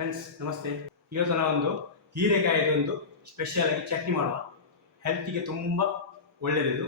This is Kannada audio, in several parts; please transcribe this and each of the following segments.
ಫ್ರೆಂಡ್ಸ್ ನಮಸ್ತೆ. ಇವತ್ತು ನಾವೊಂದು ಹೀರೆಕಾಯಿದೊಂದು ಸ್ಪೆಷಲ್ ಆಗಿ ಚಟ್ನಿ ಮಾಡುವ. ಹೆಲ್ತಿಗೆ ತುಂಬ ಒಳ್ಳೆಯದು.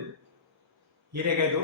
ಹೀರೆಕಾಯ್ದು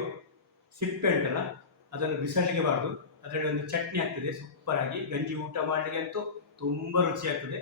ಸಿಪ್ಪೆ ಉಂಟಲ್ಲ, ಅದನ್ನು ಬಿಸಾಡಲಿಕ್ಕೆಬಾರ್ದು. ಅದರಲ್ಲಿ ಒಂದು ಚಟ್ನಿ ಆಗ್ತದೆ ಸೂಪರ್ ಆಗಿ. ಗಂಜಿ ಊಟ ಮಾಡಲಿಕ್ಕೆ ಅಂತೂ ತುಂಬ ರುಚಿ ಆಗ್ತದೆ.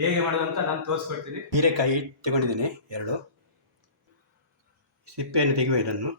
ಹೇಗೆ ಮಾಡೋದು ಅಂತ ನಾನು ತೋರಿಸ್ಕೊಡ್ತೀನಿ. ಹೀರೆಕಾಯಿ ತಗೊಂಡಿದ್ದೀನಿ 2. ಸಿಪ್ಪೆಯನ್ನು ತೆಗೆಯುವ ಇದನ್ನು.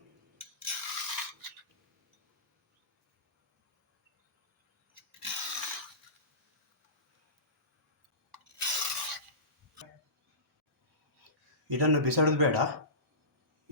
ಇದನ್ನು ಬಿಸಾಡೋದು ಬೇಡ.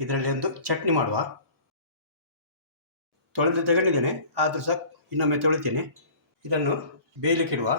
ಇದರಲ್ಲಿ ಒಂದು ಚಟ್ನಿ ಮಾಡುವ. ತೊಳೆದು ತಗೊಂಡಿದ್ದೇನೆ, ಆದರೂ ಸಹ ಇನ್ನೊಮ್ಮೆ ತೊಳಿತೀನಿ. ಇದನ್ನು ಬೇಯಲಿಕ್ಕಿಡುವ.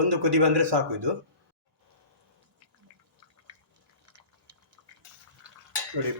ಒಂದು ಕುದಿ ಬಂದರೆ ಸಾಕು. ಇದು ನೋಡಿ,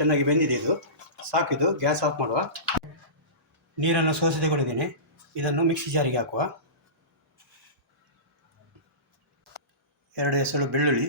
ಚೆನ್ನಾಗಿ ಬೆಂದಿದೆ. ಇದು ಸಾಕು. ಇದು ಗ್ಯಾಸ್ ಆಫ್ ಮಾಡುವ. ನೀರನ್ನು ಸೋಸಿ ತಗೊಂಡಿದ್ದೇನೆ. ಇದನ್ನು ಮಿಕ್ಸಿ ಜಾರಿಗೆ ಹಾಕುವ. 2 ಎಸಳು ಬೆಳ್ಳುಳ್ಳಿ,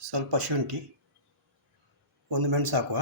ಸ್ವಲ್ಪ ಶುಂಠಿ, 1 ಮೆಣಸು ಹಾಕುವ.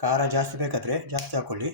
ಖಾರ ಜಾಸ್ತಿ ಬೇಕಾದರೆ ಜಾಸ್ತಿ ಹಾಕ್ಕೊಳ್ಳಿ.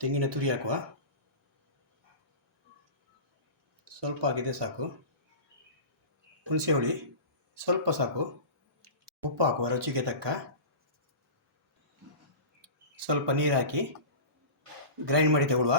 ತೆಂಗಿನ ತುರಿ ಹಾಕುವ. ಸ್ವಲ್ಪ ಆಗಿದೆ ಸಾಕು. ಹುಣಸೆ ಹುಳಿ ಸ್ವಲ್ಪ ಸಾಕು. ಉಪ್ಪು ಹಾಕುವ ರುಚಿಗೆ ತಕ್ಕ. ಸ್ವಲ್ಪ ನೀರು ಹಾಕಿ ಗ್ರೈಂಡ್ ಮಾಡಿ ತಗೊಳ್ಳುವ.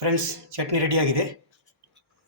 ಫ್ರೆಂಡ್ಸ್, ಚಟ್ನಿ ರೆಡಿಯಾಗಿದೆ.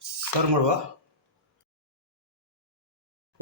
ಸರ್ವ್ ಮಾಡುವ.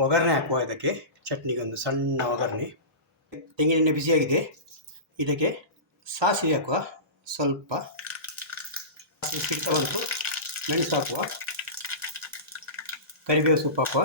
ಒಗ್ಗರಣೆ ಹಾಕುವ. ಇದಕ್ಕೆ ಚಟ್ನಿಗೊಂದು ಸಣ್ಣ ಒಗ್ಗರಣೆ. ತೆಂಗಿನೆಣ್ಣೆ ಬಿಸಿಯಾಗಿದೆ. ಇದಕ್ಕೆ ಸಾಸಿವೆ ಹಾಕುವ. ಸ್ವಲ್ಪ ಸಿಕ್ಕ ಬಂತು. ಮೆಣಸು ಹಾಕುವ. ಕರಿಬೇವು ಸೊಪ್ಪು ಹಾಕುವ.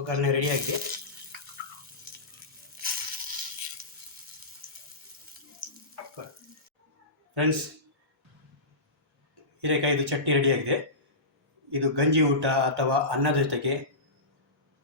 ಒಗ್ಗರಣೆ ರೆಡಿಯಾಗಿದೆ. ಫ್ರೆಂಡ್ಸ್, ಹೀರೆಕಾಯಿದು ಚಟ್ನಿ ರೆಡಿಯಾಗಿದೆ. ಇದು ಗಂಜಿ ಊಟ ಅಥವಾ ಅನ್ನದ ಜೊತೆಗೆ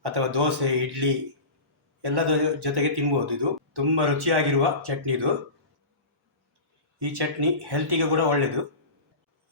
ಅಥವಾ ದೋಸೆ, ಇಡ್ಲಿ ಎಲ್ಲದರ ಜೊತೆಗೆ ತಿನ್ಬೋದು. ಇದು ತುಂಬ ರುಚಿಯಾಗಿರುವ ಚಟ್ನಿ. ಇದು ಈ ಚಟ್ನಿ ಹೆಲ್ತಿಗೆ ಕೂಡ ಒಳ್ಳೆಯದು.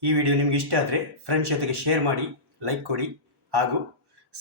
ಈ ವಿಡಿಯೋ ನಿಮಗೆ ಇಷ್ಟ ಆದರೆ ಫ್ರೆಂಡ್ಸ್ ಜೊತೆಗೆ ಶೇರ್ ಮಾಡಿ, ಲೈಕ್ ಕೊಡಿ ಹಾಗೂ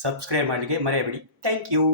ಸಬ್ಸ್ಕ್ರೈಬ್ ಮಾಡಲಿಕ್ಕೆ ಮರೆಯಬೇಡಿ. Thank you.